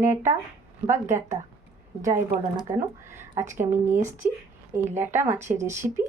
নেটা বা গ্যাতা যাই বলো না কেন, আজকে আমি নিয়ে এসেছি এই ল্যাটা মাছের রেসিপি।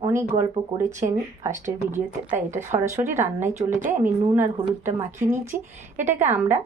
অনেক গল্প করেছি আমি ফার্স্টের ভিডিওতে, তাই এটা সরাসরি রান্নায় চলে যায়। আমি নুন আর হলুদটা মাখিয়ে নিয়েছি। এটাকে আমরা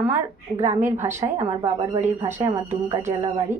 আমার গ্রামের ভাষায়, আমার বাবার বাড়ির ভাষায়, আমার দুমকা জেলা বাড়ি,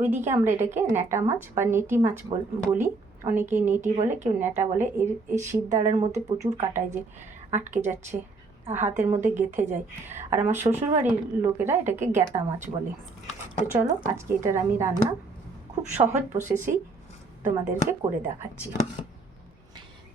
ওইদিকে আমরা এটাকে ন্যাটা মাছ বা নেটি মাছ বলি। অনেকেই নেটি বলে, কেউ ন্যাটা বলে। এই শিরদাঁড়ার মধ্যে প্রচুর কাটায়, যে আটকে যাচ্ছে, হাতের মধ্যে গেঁথে যায়। আর আমার শ্বশুরবাড়ির লোকেরা এটাকে গ্যাতা মাছ বলে। তো চলো আজকে এটার আমি রান্না খুব সহজ প্রসেসেই তোমাদেরকে করে দেখাচ্ছি।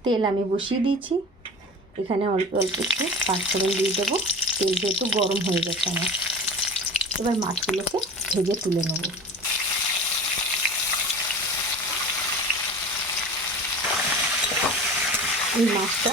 তেল আমি বসিয়ে দিয়েছি, এখানে অল্প অল্প একটু পাঁচফোড়ন দিয়ে দেবো। তেল যেহেতু গরম হয়ে গেছে আমার, এবার মাছগুলোকে ভেজে তুলে নেব। এই মাছটা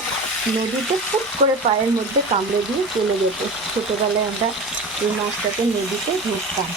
নদীতে ফুট করে পায়ের মধ্যে কামড়ে দিয়ে চলে যেত। ছোটোবেলায় আমরা এই মাছটাকে নদীতে ধরতাম,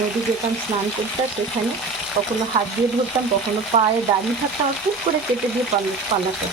নদী যেতাম স্নান করতাম, সেখানে কখনো হাত দিয়ে ধরতাম, কখনো পায়ে দাঁড়িয়ে থাকতাম, আর ফুট করে কেটে দিয়ে পালাতো।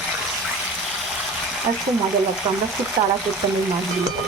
আর খুব মজা লাগতো, আমরা খুব তাড়া করতাম এই মাছগুলোকে।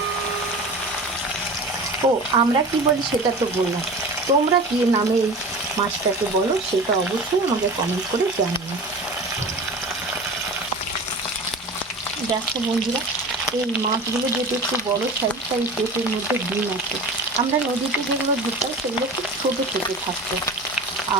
ও আমরা কি বলি সেটা তো বললাম, তোমরা কি নামে এই মাছটাকে বলো সেটা অবশ্যই আমাকে কমেন্ট করে জানিও। দেখো বন্ধুরা, এই মাছগুলো যেহেতু একটু বড়ো সাইজ, তাই পেটের মধ্যে ডিম আছে। আমরা নদীতে যেগুলো ধরতাম সেগুলো খুব ছোটো ছোটো থাকতো,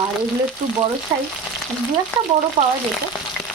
আর এগুলো একটু বড়ো সাইজ, দু একটা বড়ো পাওয়া যেত।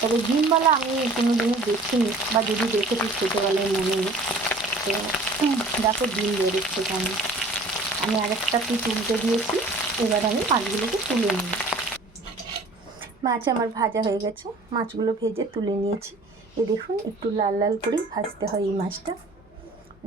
তবে ডিমওয়ালা আমি কোনো দিনও দেখিনি, বা যদি দেখেছি ছোটোবেলায় মনে নেই। তো দেখো ডিম বেরোচ্ছে কেমন। আমি আরেকটা পিস উল্টে দিয়েছি। এবার আমি মাছগুলোকে তুলে নিই। মাছ আমার ভাজা হয়ে গেছে, মাছগুলো ভেজে তুলে নিয়েছি। এ দেখুন, একটু লাল লাল করেই ভাজতে হয় এই মাছটা,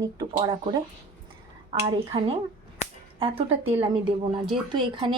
একটু কড়া করে। আর এখানে এতটা তেল আমি দেব না, যেহেতু এখানে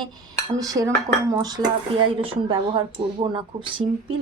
আমি সেরম কোনো মশলা পেঁয়াজ রসুন ব্যবহার করব না। খুব সিম্পল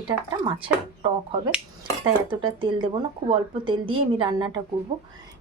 এটা একটা মাছের টক হবে, তাই এতটা তেল দেব না। খুব অল্প তেল দিয়ে আমি রান্নাটা করব।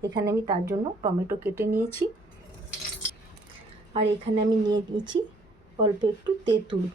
এখানে আমি তার জন্য টমেটো কেটে নিয়েছি, আর এখানে আমি নিয়ে নিয়েছি অল্প একটু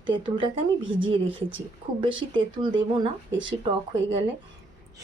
তেঁতুলটাকে আমি ভিজিয়ে রেখেছি। খুব বেশি তেঁতুল দেব না, বেশি টক হয়ে গেলে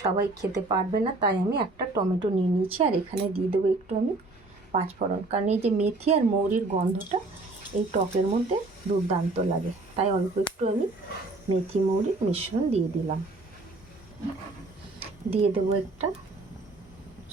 সবাই খেতে পারবে না, তাই আমি একটা টমেটো নিয়ে নিয়েছি। আর এখানে দিয়ে দেবো একটু আমি পাঁচফোড়ন, কারণ এই যে মেথি আর মৌরির গন্ধটা এই টকের মধ্যে দুর্দান্ত লাগে, তাই অল্প একটু আমি মেথি মৌরির মিশ্রণ দিয়ে দিলাম। দিয়ে দেবো একটা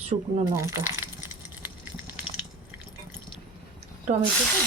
শুকনো লঙ্কা, টমেটোটা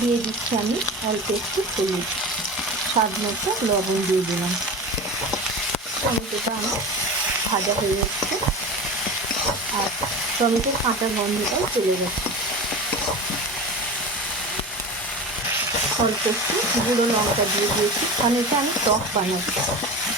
দিয়ে দিচ্ছি আমি অল্প একটু হলুদ, স্বাদ মতো লবণ দিয়ে দিলাম। টমেটোটা আমার ভাজা হয়ে যাচ্ছে, আর টমেটোর কাঁচা গন্ধটাও চলে যাচ্ছে। অল্প একটু গুঁড়ো লঙ্কা দিয়ে দিয়েছি, কারণ এটা আমি টক বানাচ্ছি,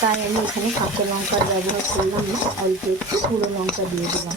তাই আমি এখানে কাঁচা লঙ্কার ব্যবহার করলাম না। অল্প একটু গুঁড়ো লঙ্কা দিয়ে দিলাম।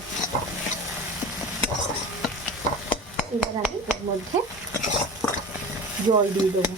এবার আমি এর মধ্যে জল দিয়ে দেবো।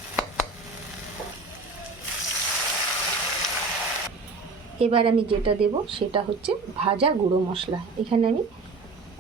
এবার আমি যেটা দেব সেটা হচ্ছে ভাজা গুঁড়ো মশলা। এখানে আমি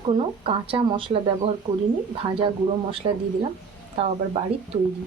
কোনো কাঁচা মশলা ব্যবহার করিনি, ভাজা গুঁড়ো মশলা দিয়ে দিলাম, তাও আবার বাড়ির তৈরি।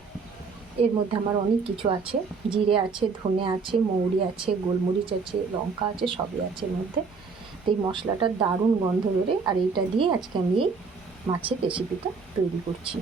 এর মধ্যে আমার অনেক কিছু আছে, জিরে আছে, ধনে আছে, মৌরি আছে, গোলমরিচ আছে, লঙ্কা আছে, সবই আছে এর মধ্যে। তো এই মশলাটার দারুণ গন্ধ বেরোয়, আর এইটা দিয়ে আজকে আমি এই মাছের রেসিপিটা তৈরি করছি।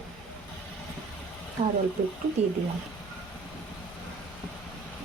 আর অল্প একটু দিয়ে দিলাম।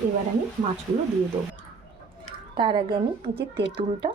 এবার আমি মাছগুলো দিয়ে দেবো। তার আগে আমি এই যে তেঁতুলটা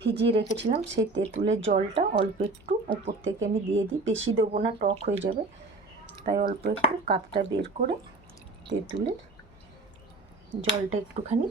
ভিজিয়ে রেখেছিলাম, সেই তেঁতুলের জলটা অল্প একটু ওপর থেকে আমি দিয়ে দিই। বেশি দেবো না, টক হয়ে যাবে, তাই অল্প একটু কাপটা বের করে তেঁতুলের জলটা একটুখানি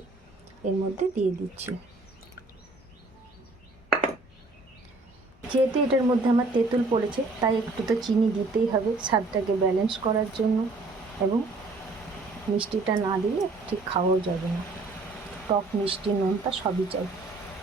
এর মধ্যে দিয়ে দিচ্ছি। যেহেতু এটার মধ্যে আমার তেঁতুল পড়েছে, তাই একটু তো চিনি দিতেই হবে স্বাদটাকে ব্যালেন্স করার জন্য, এবং মিষ্টিটা না দিলে ঠিক খাওয়াও যাবে না। টক মিষ্টি নুনটা সবই চাই,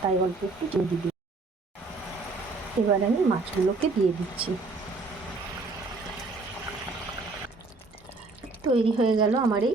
তাই অল্প একটু চিনি দিই। এবার আমি মাছগুলোকে দিয়ে দিচ্ছি। তৈরি হয়ে গেল আমার এই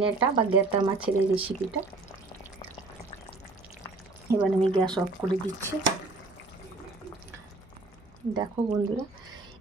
নেটা বা গ্যাতা মাছের এই রেসিপিটা। এবার আমি গ্যাস অফ করে দিচ্ছি। দেখো বন্ধুরা,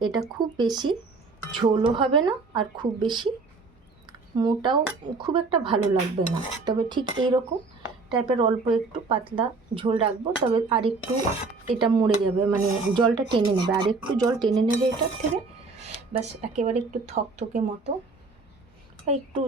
এটা খুব বেশি ঝোলও হবে না, আর খুব বেশি মোটাও খুব একটা ভালো লাগবে না, তবে ঠিক এইরকম টাইপের অল্প একটু পাতলা ঝোল রাখবো, তবে আর একটু এটা মরে যাবে, মানে জলটা টেনে নেবে, আর একটু জল টেনে নেবে এটার থেকে, ব্যাস একেবারে একটু থকথকে মতো, বা একটু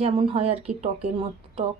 যেমন হয় আর কি টকের মতো, টক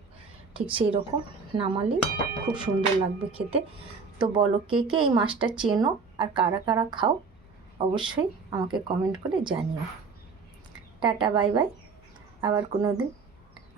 ঠিক সেই রকম নামালেই খুব সুন্দর লাগবে খেতে। তো বলো কে কে এই মাছটা চেনো আর কারা কারা খাও, অবশ্যই আমাকে কমেন্ট করে জানিও। Tata, bye bye.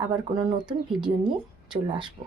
আবার কোনো নতুন ভিডিও নিয়ে চলে আসবো।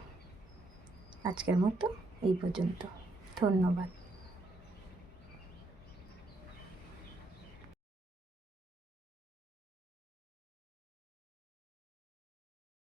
আজকের মতো এই পর্যন্ত, ধন্যবাদ।